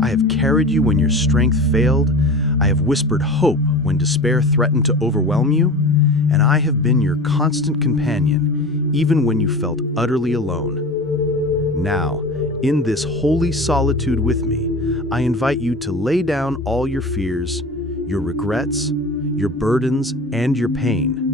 I have carried you when your strength failed. I have whispered hope when despair threatened to overwhelm you. And I have been your constant companion, even when you felt utterly alone. Now, in this holy solitude with me, I invite you to lay down all your fears, your regrets, your burdens, and your pain.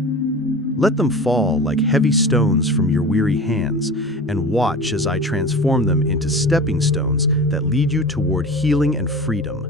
Let them fall like heavy stones from your weary hands, and watch as I transform them into stepping stones that lead you toward healing and freedom.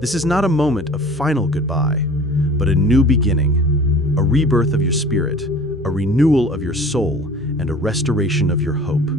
This is not a moment of final goodbye, but a new beginning, a rebirth of your spirit, a renewal of your soul, and a restoration of your hope.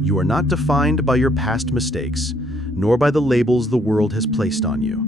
You are not defined by your past mistakes, nor by the labels the world has placed on you.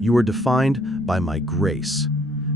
You are defined by my grace,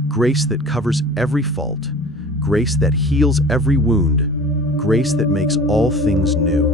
grace that covers every fault, grace that heals every wound, grace that makes all things new.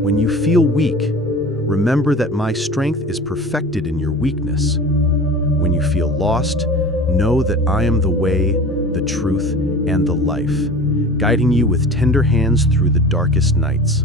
When you feel weak, remember that my strength is perfected in your weakness. When you feel lost, know that I am the way, the truth, and the life, guiding you with tender hands through the darkest nights.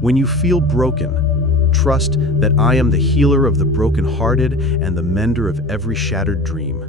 When you feel broken, trust that I am the healer of the brokenhearted and the mender of every shattered dream.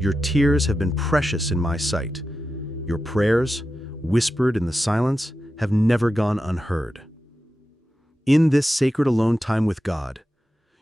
Your tears have been precious in my sight. Your prayers, whispered in the silence, have never gone unheard. In this sacred alone time with God,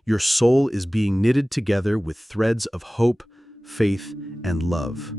your soul is being knitted together with threads of hope, faith, and love,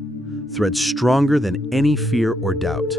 threads stronger than any fear or doubt.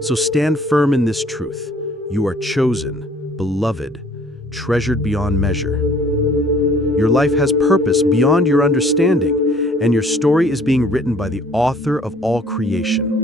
So stand firm in this truth. You are chosen, beloved, treasured beyond measure. Your life has purpose beyond your understanding, and your story is being written by the author of all creation.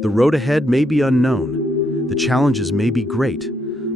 The road ahead may be unknown, the challenges may be great,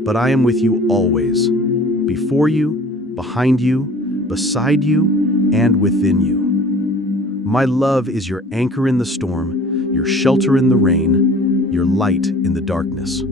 but I am with you always, before you, behind you, beside you, and within you. My love is your anchor in the storm, your shelter in the rain, your light in the darkness.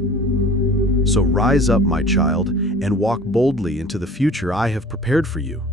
So rise up, my child, and walk boldly into the future I have prepared for you.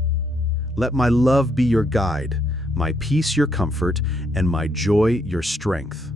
Let my love be your guide, my peace your comfort, and my joy your strength.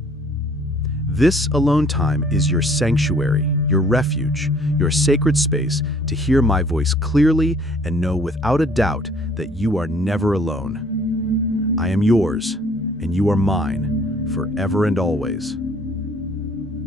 This alone time is your sanctuary, your refuge, your sacred space to hear my voice clearly and know without a doubt that you are never alone. I am yours, and you are mine, forever and always.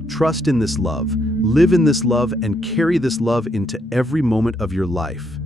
Trust in this love, live in this love, and carry this love into every moment of your life.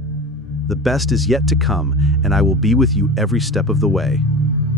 The best is yet to come, and I will be with you every step of the way,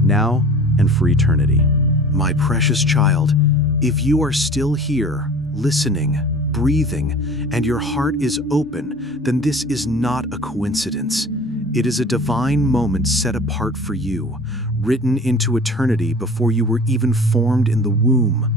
now and for eternity. My precious child, if you are still here, listening, breathing, and your heart is open, then this is not a coincidence. It is a divine moment set apart for you, written into eternity before you were even formed in the womb.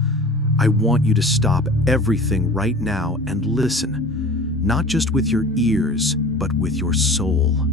I want you to stop everything right now and listen, not just with your ears, but with your soul.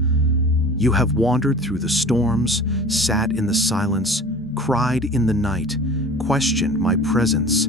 You have wandered through the storms, sat in the silence, cried in the night, questioned my presence,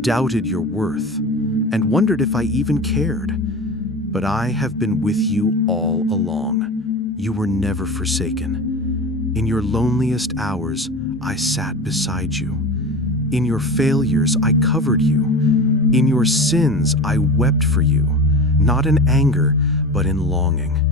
doubted your worth, and wondered if I even cared. But I have been with you all along. You were never forsaken. In your loneliest hours, I sat beside you. In your failures, I covered you. In your sins, I wept for you, not in anger, but in longing.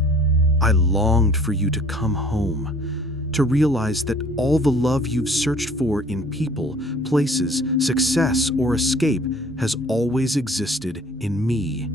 I longed for you to come home, to realize that all the love you've searched for in people, places, success, or escape has always existed in me.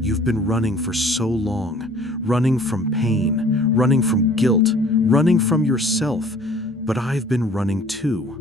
You've been running for so long, running from pain, running from guilt, running from yourself, but I've been running too,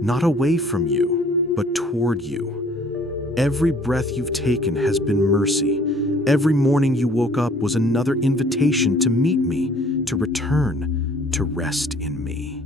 not away from you, but toward you. Every breath you've taken has been mercy. Every morning you woke up was another invitation to meet me, to return, to rest in me.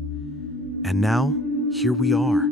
And now, here we are,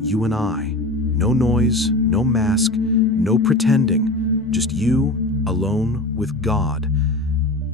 you and I. No noise, no mask, no pretending, just you alone with God.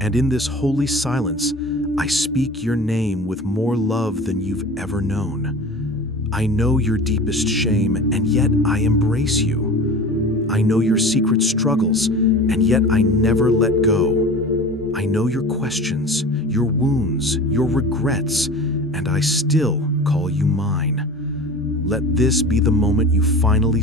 And in this holy silence, I speak your name with more love than you've ever known. I know your deepest shame, and yet I embrace you. I know your secret struggles, and yet I never let go. I know your questions, your wounds, your regrets, and I still call you mine. Let this be the moment you finally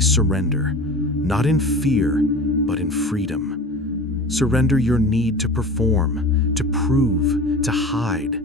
surrender, not in fear, but in freedom. Surrender your need to perform, to prove, to hide.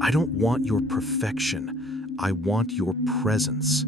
I don't want your perfection. I want your presence.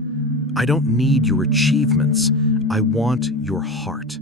I don't need your achievements. I want your heart.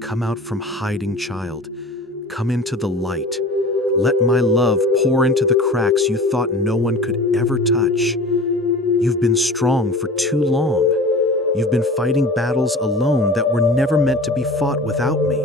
Come out from hiding, child. Come into the light. Let my love pour into the cracks you thought no one could ever touch. You've been strong for too long. You've been fighting battles alone that were never meant to be fought without me.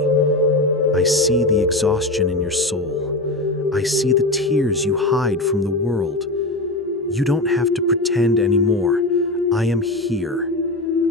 I see the exhaustion in your soul. I see the tears you hide from the world. You don't have to pretend anymore. I am here.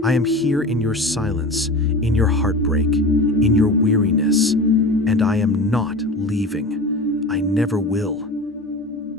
I am here in your silence, in your heartbreak, in your weariness, and I am not leaving. I never will.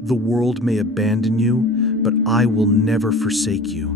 The world may abandon you, but I will never forsake you.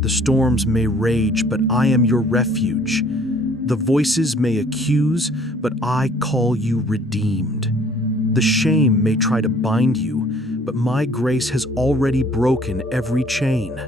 The storms may rage, but I am your refuge. The voices may accuse, but I call you redeemed. The shame may try to bind you, but my grace has already broken every chain.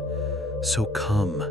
So come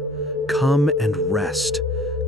and rest.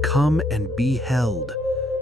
Come and be held.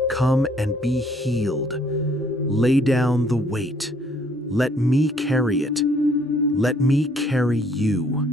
Come and be healed. Lay down the weight. Let me carry it. Let me carry you.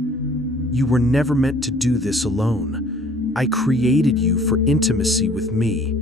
You were never meant to do this alone. I created you for intimacy with me,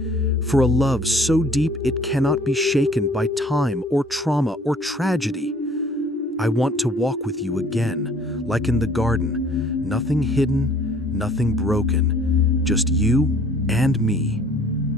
for a love so deep it cannot be shaken by time or trauma or tragedy. I want to walk with you again, like in the garden, nothing hidden, nothing broken, just you and me,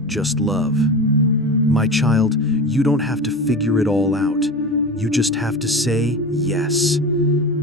just love. My child, you don't have to figure it all out. You just have to say yes.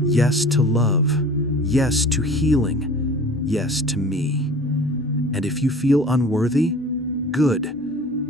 Yes to love. Yes to healing. Yes to me. And if you feel unworthy, good.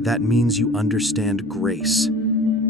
That means you understand grace.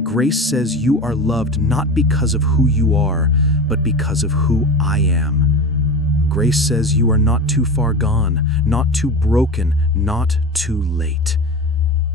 Grace says you are loved not because of who you are, but because of who I am. Grace says you are not too far gone, not too broken, not too late.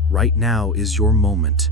Right now is your moment.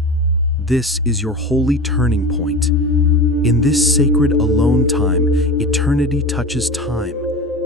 This is your holy turning point. In this sacred alone time, eternity touches time.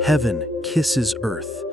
Heaven kisses earth.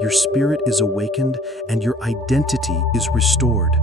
Your spirit is awakened and your identity is restored.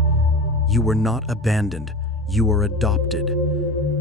You are not abandoned. You are adopted.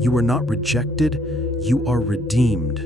You are not rejected. You are redeemed.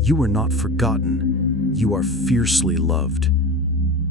You are not forgotten. You are fiercely loved.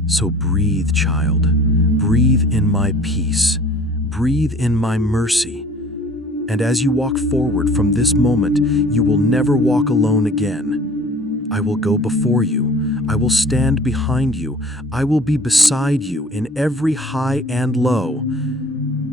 So breathe, child. Breathe in my peace. Breathe in my mercy. And as you walk forward from this moment, you will never walk alone again. I will go before you. I will stand behind you. I will be beside you in every high and low.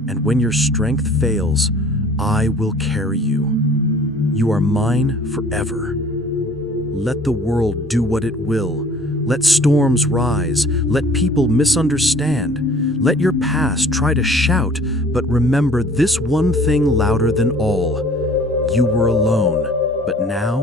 And when your strength fails, I will carry you. You are mine forever. Let the world do what it will. Let storms rise. Let people misunderstand. Let your past try to shout, but remember this one thing louder than all. You were alone, but now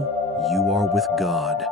you are with God.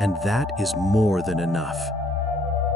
And that is more than enough.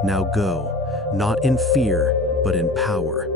Now go, not in fear, but in power.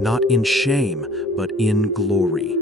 Not in shame, but in glory.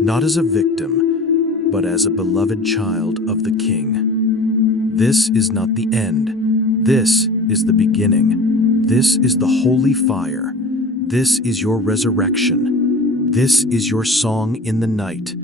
Not as a victim, but as a beloved child of the King. This is not the end. This is the beginning. This is the holy fire. This is your resurrection. This is your song in the night.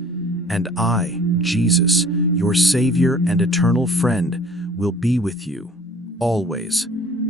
And I, Jesus, your Savior and eternal friend, will be with you, always,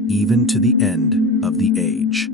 even to the end of the age.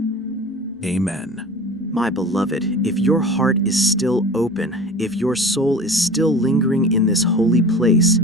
Amen. My beloved, if your heart is still open, if your soul is still lingering in this holy place,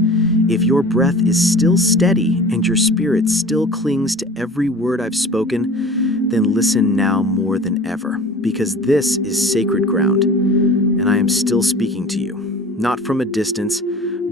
if your breath is still steady and your spirit still clings to every word I've spoken, then listen now more than ever, because this is sacred ground, and I am still speaking to you, not from a distance,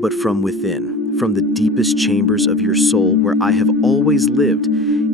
but from within, from the deepest chambers of your soul where I have always lived,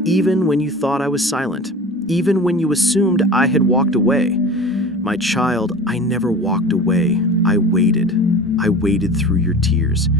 even when you thought I was silent. Even when you assumed I had walked away. My child, I never walked away. I waited. I waited through your tears.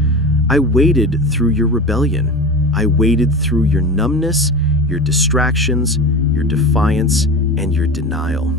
I waited through your rebellion. I waited through your numbness, your distractions, your defiance, and your denial.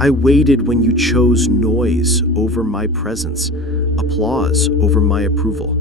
I waited when you chose noise over my presence, applause over my approval,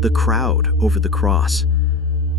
the crowd over the cross.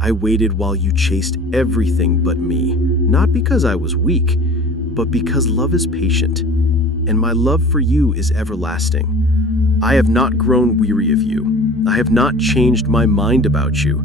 I waited while you chased everything but me, not because I was weak, but because love is patient, and my love for you is everlasting. I have not grown weary of you. I have not changed my mind about you.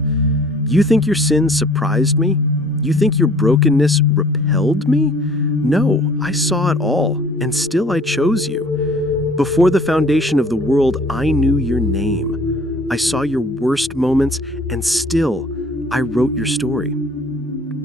You think your sins surprised me? You think your brokenness repelled me? No, I saw it all, and still I chose you. Before the foundation of the world, I knew your name. I saw your worst moments, and still I wrote your story.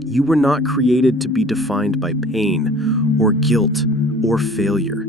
You were not created to be defined by pain or guilt or failure.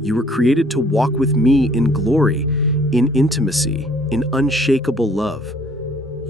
You were created to walk with me in glory, in intimacy, in unshakable love.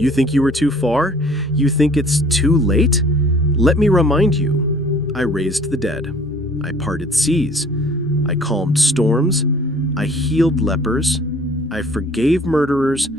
You think you were too far? You think it's too late? Let me remind you. I raised the dead. I parted seas. I calmed storms. I healed lepers. I forgave murderers.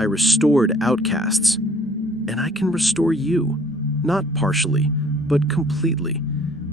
I restored outcasts. And I can restore you, not partially, but completely.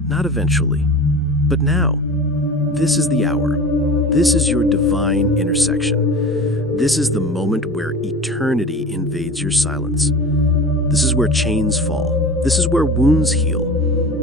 Not eventually, but now. This is the hour. This is your divine intersection. This is the moment where eternity invades your silence. This is where chains fall. This is where wounds heal.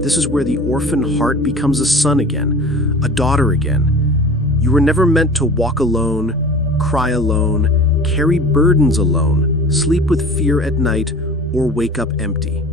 This is where the orphan heart becomes a son again, a daughter again. You were never meant to walk alone, cry alone, carry burdens alone, sleep with fear at night, or wake up empty.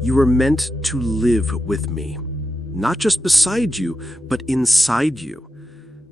You were meant to live with me, not just beside you, but inside you.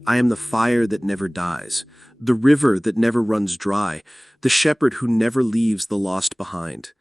I am the fire that never dies, the river that never runs dry, the shepherd who never leaves the lost behind.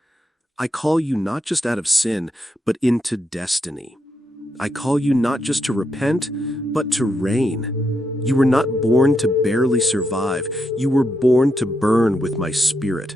I call you not just out of sin, but into destiny. I call you not just to repent, but to reign. You were not born to barely survive. You were born to burn with my spirit.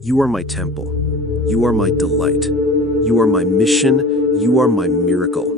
You are my temple. You are my delight. You are my mission. You are my miracle.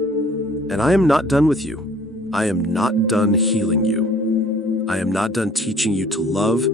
And I am not done with you. I am not done healing you. I am not done teaching you to love.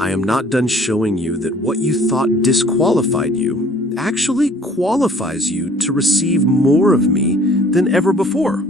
I am not done showing you that what you thought disqualified you actually qualifies you to receive more of me than ever before.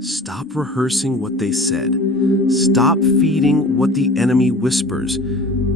Stop rehearsing what they said. Stop feeding what the enemy whispers.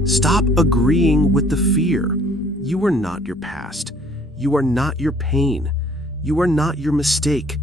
Stop agreeing with the fear. You are not your past. You are not your pain. You are not your mistake.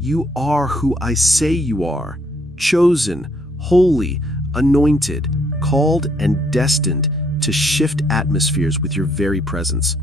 You are who I say you are, chosen, holy, anointed, called and destined to shift atmospheres with your very presence.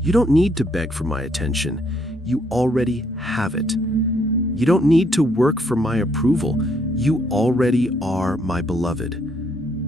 You don't need to beg for my attention. You already have it. You don't need to work for my approval. You already are my beloved.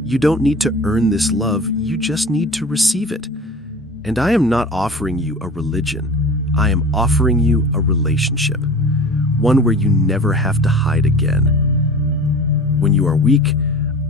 You don't need to earn this love. You just need to receive it. And I am not offering you a religion. I am offering you a relationship. One where you never have to hide again. When you are weak,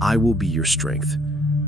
I will be your strength.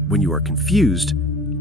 When you are confused,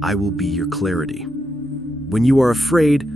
I will be your clarity. When you are afraid,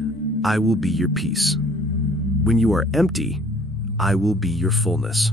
I will be your peace. When you are empty, I will be your fullness.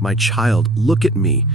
My child, look at me.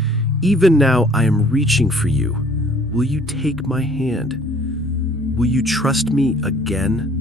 Even now I am reaching for you. Will you take my hand? Will you trust me again?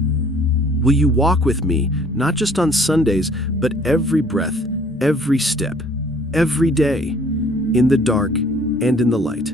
Will you walk with me, not just on Sundays, but every breath, every step, every day, in the dark and in the light?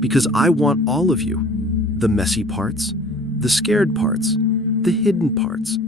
Because I want all of you, the messy parts, the scared parts, the hidden parts.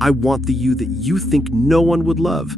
I want the you that you think no one would love.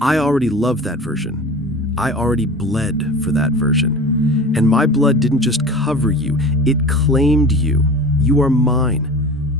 I already love that version. I already bled for that version. And my blood didn't just cover you, it claimed you. You are mine.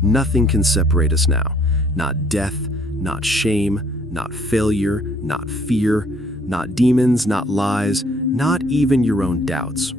Nothing can separate us now. Not death, not shame, not failure, not fear, not demons, not lies, not even your own doubts.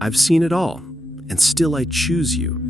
I've seen it all, and still I choose you.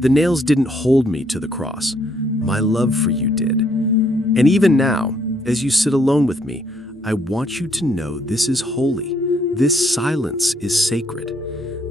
The nails didn't hold me to the cross. My love for you did. And even now, as you sit alone with me, I want you to know this is holy. This silence is sacred.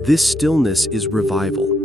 This stillness is revival.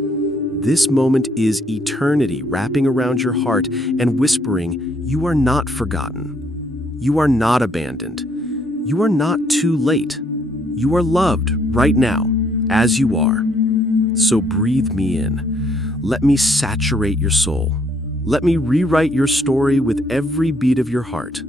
This moment is eternity wrapping around your heart and whispering, you are not forgotten. You are not abandoned. You are not too late. You are loved right now, as you are. So breathe me in. Let me saturate your soul. Let me rewrite your story with every beat of your heart.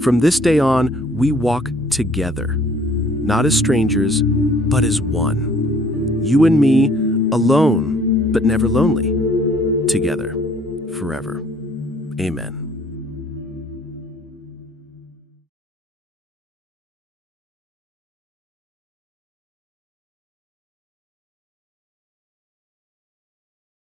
From this day on, we walk together, not as strangers, but as one. You and me, alone, but never lonely. Together, forever. Amen.